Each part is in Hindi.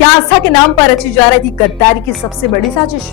क्या आस्था के नाम पर रची जा रही थी गद्दारी की सबसे बड़ी साजिश?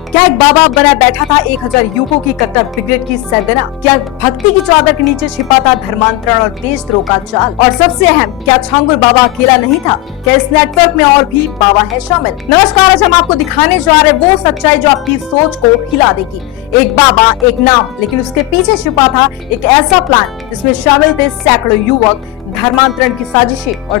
क्या एक बाबा बना बैठा था 1000 युवकों की कट्टर ब्रिगेड की सरगना? क्या भक्ति की चादर के नीचे छिपा था धर्मांतरण और देशद्रोह का जाल? और सबसे अहम, क्या छांगुर बाबा अकेला नहीं था? क्या इस नेटवर्क में और भी बाबा है शामिल? नमस्कार, आज हम आपको दिखाने जा रहे वो सच्चाई जो आपकी सोच को हिला देगी। एक बाबा, एक नाम, लेकिन उसके पीछे छिपा था एक ऐसा प्लान जिसमें शामिल थे सैकड़ों युवक, धर्मांतरण की साजिशें और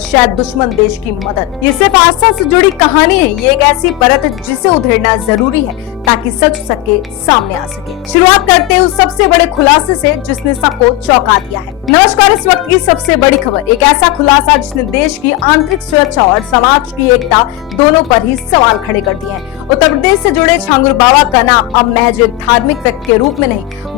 शायद दुश्मन देश की मदद। ये सिर्फ आस्था से जुड़ी कहानी है, ये एक ऐसी परत जिसे उधेड़ना जरूरी है ताकि सच सके सामने आ सके। शुरुआत करते हैं उस सबसे बड़े खुलासे से जिसने सबको चौंका दिया है। नमस्कार, इस वक्त की सबसे बड़ी खबर, एक ऐसा खुलासा जिसने देश की आंतरिक सुरक्षा और समाज की एकता दोनों पर ही सवाल खड़े कर दिए हैं। उत्तर प्रदेश से जुड़े छांगुर बाबा का नाम अब महज एक धार्मिक व्यक्ति के रूप में नहीं,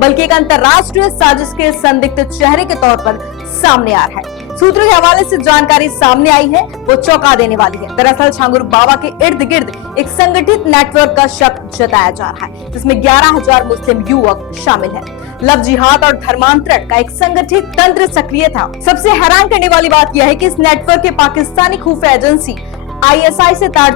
बल्कि एक अंतर्राष्ट्रीय साजिश के संदिग्ध चेहरे के तौर पर सामने आ रहा है। सूत्रों के हवाले से जानकारी सामने आई है, वो चौंका देने वाली है। दरअसल छांगुर बाबा के इर्द गिर्द एक संगठित नेटवर्क का शक जताया जा रहा है, जिसमें 11,000 मुस्लिम युवक शामिल हैं। लव जिहाद और धर्मांतरण का एक संगठित तंत्र सक्रिय था। सबसे हैरान करने वाली बात यह है कि इस नेटवर्क के पाकिस्तानी खुफिया एजेंसी ISI से तार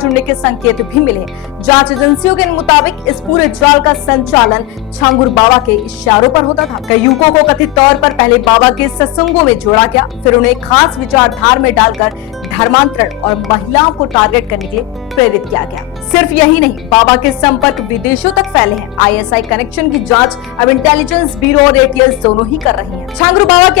जुड़ने के संकेत भी मिले। जांच एजेंसियों के मुताबिक इस पूरे जाल का संचालन छांगुर बाबा के इशारों पर होता था। कई युवकों को कथित तौर पर पहले बाबा के सत्संगों में जोड़ा गया, फिर उन्हें खास विचारधारा में डालकर धर्मांतरण और महिलाओं को टारगेट करने के लिए प्रेरित किया गया। सिर्फ यही नहीं, बाबा के संपर्क विदेशों तक फैले हैं। ISI कनेक्शन की जांच अब इंटेलिजेंस ब्यूरो और ATS दोनों ही कर रही है। छांगुर बाबा के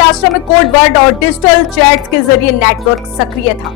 आश्रम में कोड वर्ड और डिजिटल चैट्स के जरिए नेटवर्क सक्रिय था।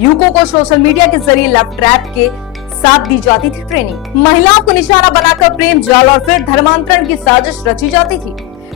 युवकों को सोशल मीडिया के जरिए लव ट्रैप के साथ दी जाती थी ट्रेनिंग, महिलाओं को निशाना बनाकर प्रेम जाल और फिर धर्मांतरण की साजिश रची जाती थी।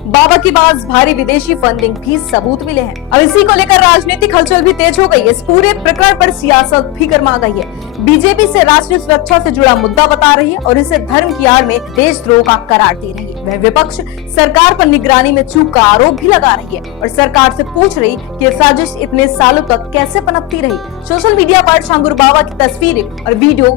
बाबा के पास भारी विदेशी फंडिंग भी सबूत मिले हैं। अब इसी को लेकर राजनीतिक हलचल भी तेज हो गई है। इस पूरे प्रकरण पर सियासत भी गर्मा गई है। बीजेपी से राष्ट्रीय सुरक्षा से जुड़ा मुद्दा बता रही है और इसे धर्म की आड़ में देशद्रोह का करार दे रही है। वह विपक्ष सरकार पर निगरानी में चूक का आरोप भी लगा रही है और सरकार से पूछ रही कि साजिश इतने सालों तक कैसे पनपती रही। सोशल मीडिया पर छांगुर बाबा की तस्वीरें और वीडियो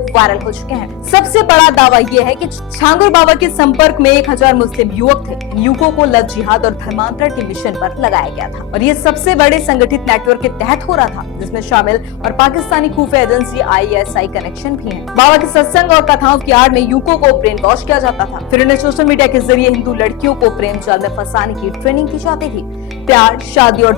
वायरल हो चुके हैं। सबसे बड़ा दावा यह है कि छांगुर बाबा के संपर्क में 1000 मुस्लिम युवक थे। युवकों को लव जिहाद और धर्मांतरण के मिशन पर लगाया गया था और ये सबसे बड़े संगठित नेटवर्क के तहत हो रहा था, जिसमें शामिल और पाकिस्तानी खुफिया एजेंसी ISI कनेक्शन भी हैं। बाबा के सत्संग और कथाओं की आड़ में युवकों को ब्रेन वॉश किया जाता था, फिर उन्हें सोशल मीडिया के जरिए हिंदू लड़कियों को प्रेम जाल में फंसाने की ट्रेनिंग दी जाती थी। प्यार, शादी और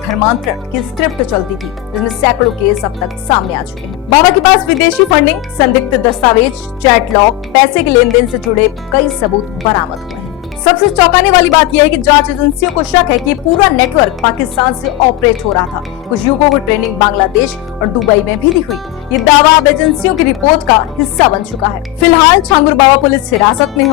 धर्मांतरण की स्क्रिप्ट चलती थी, जिसमें सैकड़ों केस अब तक सामने आ चुके हैं। बाबा के पास विदेशी फंडिंग, संदिग्ध दस्तावेज, चैट लॉग, पैसे के लेन देन से जुड़े कई सबूत बरामद हुए हैं। सबसे चौंकाने वाली बात यह है कि जांच एजेंसियों को शक है कि पूरा नेटवर्क पाकिस्तान से ऑपरेट हो रहा था। कुछ युवकों को ट्रेनिंग बांग्लादेश और दुबई में भी दी हुई। ये दावा अब एजेंसियों की रिपोर्ट का हिस्सा बन चुका है। फिलहाल छांगुर बाबा पुलिस हिरासत में है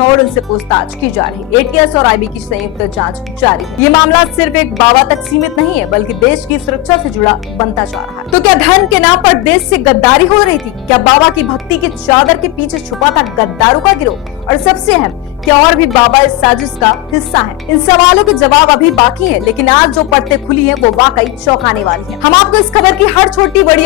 और उनसे पूछताछ की जा रही है। ATS और IB की संयुक्त जांच जारी है। ये मामला सिर्फ एक बाबा तक सीमित नहीं है, बल्कि देश की सुरक्षा से जुड़ा बनता जा रहा है। तो क्या धर्म के नाम पर देश से गद्दारी हो रही थी? क्या बाबा की भक्ति की चादर के पीछे छुपा था गद्दारों का गिरोह? और सबसे अहम, क्या और भी बाबा इस साजिश का हिस्सा हैं? इन सवालों के जवाब अभी बाकी हैं, लेकिन आज जो परतें खुली हैं वो वाकई चौंकाने वाली हैं। हम आपको इस खबर की हर छोटी बड़ी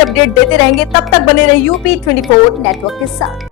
अपडेट देते रहेंगे। तब तक बने रहिए UP24 नेटवर्क के साथ।